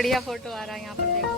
बढ़िया फोटो आ रहा है यहाँ पर देखो।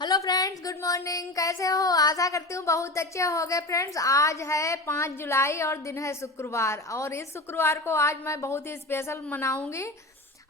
Hello friends, good morning. कैसे हो? आशा करती हूँ बहुत अच्छे हो गए। फ्रेंड्स, आज है 5 जुलाई और दिन है शुक्रवार, और इस शुक्रवार को आज मैं बहुत ही स्पेशल मनाऊंगी।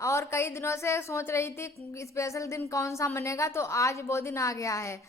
और कई दिनों से सोच रही थी स्पेशल दिन कौन सा मनेगा, तो आज वो दिन आ गया है।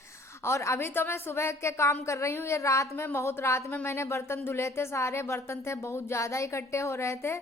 और अभी तो मैं सुबह के काम कर रही हूँ। ये रात में, बहुत रात में मैंने बर्तन धुले थे। सारे बर्तन थे, बहुत ज़्यादा इकट्ठे हो रहे थे,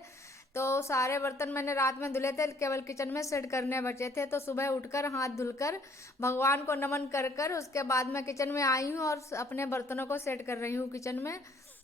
तो सारे बर्तन मैंने रात में धुले थे। केवल किचन में सेट करने बचे थे, तो सुबह उठकर हाथ धुलकर भगवान को नमन कर कर उसके बाद मैं किचन में आई हूँ और अपने बर्तनों को सेट कर रही हूँ किचन में।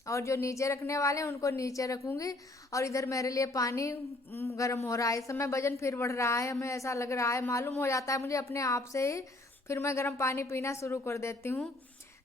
और जो नीचे रखने वाले हैं उनको नीचे रखूंगी। और इधर मेरे लिए पानी गर्म हो रहा है। इस समय वजन फिर बढ़ रहा है, हमें ऐसा लग रहा है, मालूम हो जाता है मुझे अपने आप से ही। फिर मैं गर्म पानी पीना शुरू कर देती हूँ।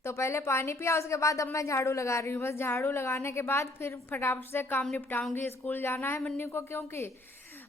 तो पहले पानी पिया, उसके बाद अब मैं झाड़ू लगा रही हूँ। बस झाड़ू लगाने के बाद फिर फटाफट से काम निपटाऊंगी। स्कूल जाना है मन्नू को, क्योंकि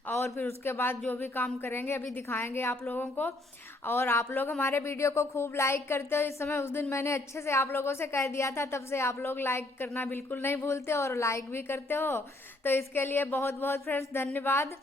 और फिर उसके बाद जो भी काम करेंगे अभी दिखाएंगे आप लोगों को। और आप लोग हमारे वीडियो को खूब लाइक करते हो इस समय। उस दिन मैंने अच्छे से आप लोगों से कह दिया था, तब से आप लोग लाइक करना बिल्कुल नहीं भूलते और लाइक भी करते हो। तो इसके लिए बहुत बहुत फ्रेंड्स धन्यवाद,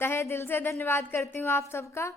तहे दिल से धन्यवाद करती हूँ आप सबका।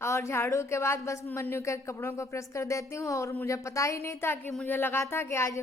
और झाड़ू के बाद बस मन्नू के कपड़ों को प्रेस कर देती हूँ। और मुझे पता ही नहीं था, कि मुझे लगा था कि आज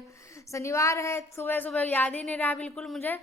शनिवार है, सुबह सुबह याद ही नहीं रहा बिल्कुल मुझे।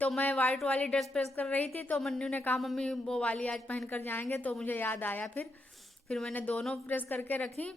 तो मैं वाइट वाली ड्रेस प्रेस कर रही थी, तो मन्नू ने कहा मम्मी वो वाली आज पहन कर जाएंगे, तो मुझे याद आया। फिर मैंने दोनों प्रेस करके रखी।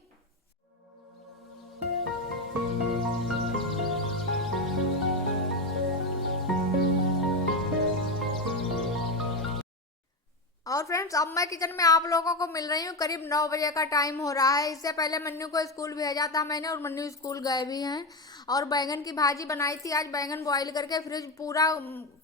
और फ्रेंड्स, अब मैं किचन में आप लोगों को मिल रही हूँ। करीब 9 बजे का टाइम हो रहा है। इससे पहले मन्नू को स्कूल भेजा था मैंने, और मन्नू स्कूल गए भी हैं। और बैंगन की भाजी बनाई थी आज। बैंगन बॉईल करके फ्रिज पूरा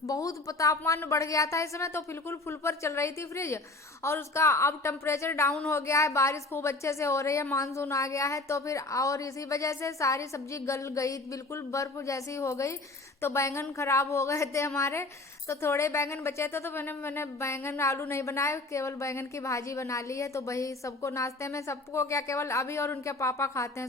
बहुत तापमान बढ़ गया था इस समय, तो बिल्कुल फुल पर चल रही थी फ्रिज। और उसका अब टेम्परेचर डाउन हो गया है। बारिश खूब अच्छे से हो रही है, मानसून आ गया है, तो फिर और इसी वजह से सारी सब्जी गल गई, बिल्कुल बर्फ जैसी हो गई। तो बैंगन खराब हो गए थे हमारे। तो थोड़े बैंगन बचे थे, तो मैंने मैंने बैंगन आलू नहीं बनाए, केवल बैंगन की भाजी बना ली है। तो वही सबको नाश्ते में, सबको क्या, केवल अभी और उनके पापा खाते हैं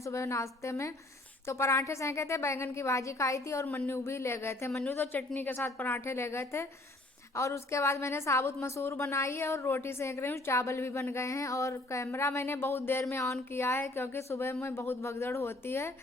सुबह नाश्ते में। तो पराठे सेंके थे, बैंगन की भाजी खाई थी, और मन्नू भी ले गए थे। मन्नू तो चटनी के साथ पराठे ले गए थे। और उसके बाद मैंने साबुत मसूर बनाई है और रोटी सेंक रही हूँ। चावल भी बन गए हैं। और कैमरा मैंने बहुत देर में ऑन किया है, क्योंकि सुबह में बहुत भगदड़ होती है,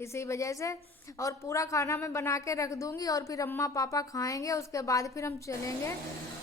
इसी वजह से। और पूरा खाना मैं बना के रख दूंगी, और फिर अम्मा पापा खाएंगे, उसके बाद फिर हम चलेंगे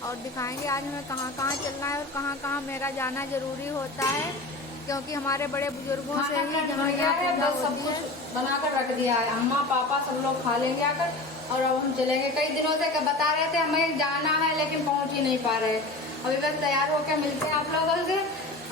और दिखाएंगे आज हमें कहाँ कहाँ चलना है और कहाँ कहाँ मेरा जाना ज़रूरी होता है। क्योंकि हमारे बड़े बुजुर्गों से खाना ही फ्रेंड्स जहाँ बन गया यहाँ है, पूजा बस सब होती है। कुछ बना कर रख दिया है। अम्मा पापा सब लोग खा लेंगे आकर, और अब हम चलेंगे। कई दिनों से बता रहे थे हमें जाना है, लेकिन पहुंच ही नहीं पा रहे। अभी बस तैयार होकर मिलते हैं आप लोगों से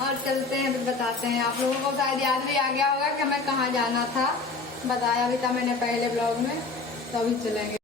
और चलते हैं, फिर बताते हैं। आप लोगों को शायद याद भी आ गया होगा कि हमें कहाँ जाना था, बताया भी था मैंने पहले ब्लॉग में। तो अभी चलेंगे।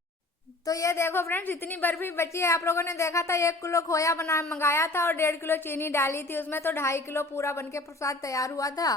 तो ये देखो फ्रेंड्स, इतनी बर्फी बची है। आप लोगों ने देखा था 1 किलो खोया बना मंगाया था, और 1.5 किलो चीनी डाली थी उसमें, तो 2.5 किलो पूरा बनके प्रसाद तैयार हुआ था।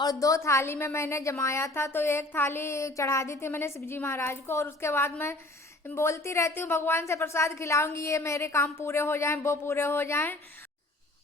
और 2 थाली में मैंने जमाया था, तो एक थाली चढ़ा दी थी मैंने शिवजी महाराज को। और उसके बाद मैं बोलती रहती हूँ भगवान से प्रसाद खिलाऊंगी, ये मेरे काम पूरे हो जाएं, वो पूरे हो जाएं।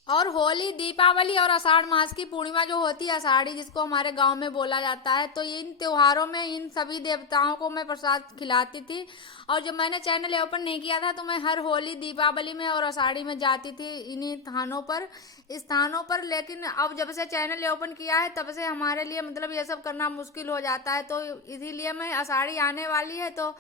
और होली, दीपावली और आषाढ़ मास की पूर्णिमा जो होती है, आषाढ़ी, जिसको हमारे गांव में बोला जाता है, तो इन त्योहारों में इन सभी देवताओं को मैं प्रसाद खिलाती थी। और जब मैंने चैनल ओपन नहीं किया था, तो मैं हर होली, दीपावली में और आषाढ़ी में जाती थी इन्हीं स्थानों पर, स्थानों पर। लेकिन अब जब से चैनल ओपन किया है, तब से हमारे लिए मतलब ये सब करना मुश्किल हो जाता है। तो इसीलिए मैं, आषाढ़ी आने वाली है, तो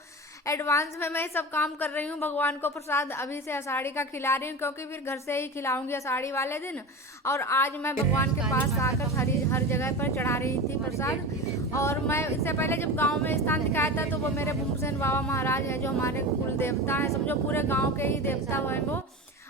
एडवांस में मैं सब काम कर रही हूँ। भगवान को प्रसाद अभी से आषाढ़ी का खिला रही हूँ, क्योंकि फिर घर से ही खिलाऊंगी आषाढ़ी वाले दिन। और आज मैं भगवान के पास आकर हर जगह पर चढ़ा रही थी प्रसाद। और मैं इससे पहले जब गांव में स्थान दिखाया था, तो वो मेरे भूमसेन बाबा महाराज है, जो हमारे कुल देवता हैं, समझो पूरे गांव के ही देवता हैं वो।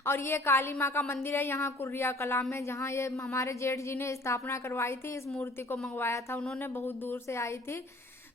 और ये काली माँ का मंदिर है यहाँ कुर्रिया कला में, जहाँ ये हमारे जेठ जी ने स्थापना करवाई थी। इस मूर्ति को मंगवाया था उन्होंने, बहुत दूर से आई थी,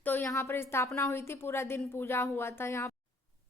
तो यहाँ पर स्थापना हुई थी, पूरा दिन पूजा हुआ था यहाँ।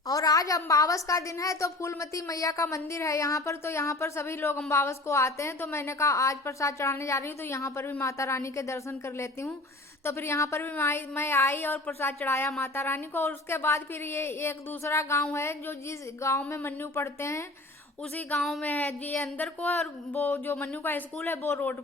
और आज अम्बावस का दिन है, तो फूलमती मैया का मंदिर है यहाँ पर, तो यहाँ पर सभी लोग अम्बावस को आते हैं। तो मैंने कहा आज प्रसाद चढ़ाने जा रही हूँ, तो यहाँ पर भी माता रानी के दर्शन कर लेती हूँ। तो फिर यहाँ पर भी मैं आई और प्रसाद चढ़ाया माता रानी को। और उसके बाद फिर ये एक दूसरा गांव है, जो जिस गांव में मन्नू पढ़ते हैं, उसी गांव में है जी अंदर को, और वो जो मन्नू का स्कूल है वो रोड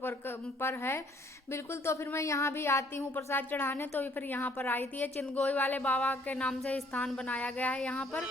पर है बिल्कुल। तो फिर मैं यहाँ भी आती हूँ प्रसाद चढ़ाने, तो फिर यहाँ पर आई थी। ये चिंतगोई वाले बाबा के नाम से स्थान बनाया गया है यहाँ पर,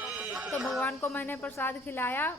तो भगवान को मैंने प्रसाद खिलाया।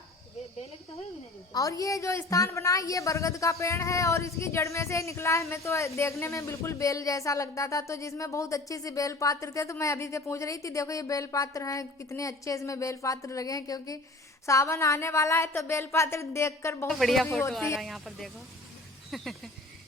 और ये जो स्थान बना है ये बरगद का पेड़ है और इसकी जड़ में से निकला है। मैं तो देखने में बिल्कुल बेल जैसा लगता था, तो जिसमें बहुत अच्छे से बेल पात्र थे। तो मैं अभी से पूछ रही थी, देखो ये बेल पात्र हैं, कितने अच्छे इसमें बेल पात्र लगे हैं, क्योंकि सावन आने वाला है। तो बेल पात्र देखकर बहुत बढ़िया फोटो होती है। यहाँ पर देखो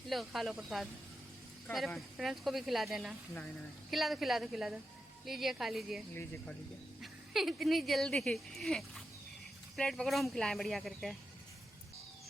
लो खा लो प्रसाद, मेरे फ्रेंड्स को भी खिला देना। नहीं खिला दो खिला दो खिला दो, लीजिए खा लीजिए लीजिए खा लीजिए इतनी जल्दी प्लेट पकड़ो, हम खिलाएं बढ़िया करके।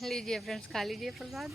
लीजिए फ्रेंड्स खा लीजिए प्रसाद।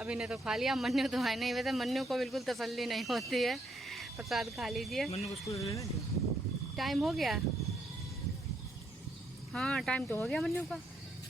अभी ने तो खा लिया, मन्नू तो है नहीं, वैसे मन्नू को बिल्कुल तसल्ली नहीं होती है। प्रसाद खा लीजिए। मन्नू को स्कूल लेना टाइम हो गया, हाँ टाइम तो हो गया मन्नू का।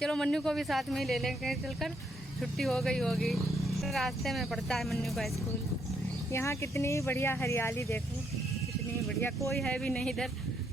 चलो मन्नू को भी साथ में ही ले लेंगे चलकर, छुट्टी हो गई होगी। तो रास्ते में पड़ता है मन्नू का स्कूल। यहाँ कितनी बढ़िया हरियाली देखो, कितनी बढ़िया, कोई है भी नहीं इधर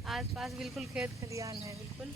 आसपास, बिल्कुल खेत खलियान है बिल्कुल।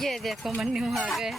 ये देखो मन्नू आ गए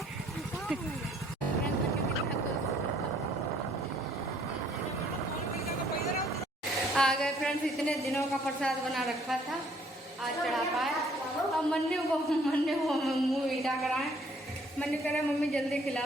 आ गए फ्रेंड्स। इतने दिनों का प्रसाद बना रखा था, आज चढ़ा पाए। अब मन्नू को मुंह ईटा कराएं। मन्नू कह रहा है मम्मी जल्दी खिला।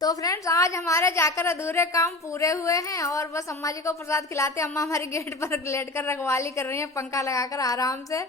तो फ्रेंड्स आज हमारे जाकर अधूरे काम पूरे हुए हैं, और बस अम्मा जी को प्रसाद खिलाते। अम्मा हमारी गेट पर लेट कर रखवाली कर रही है, पंखा लगाकर आराम से।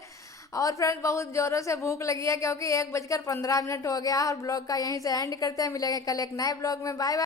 और फ्रेंड्स बहुत जोरों से भूख लगी है, क्योंकि 1:15 हो गया। और ब्लॉग का यहीं से एंड करते हैं, मिलेंगे कल एक नए ब्लॉग में। Bye bye.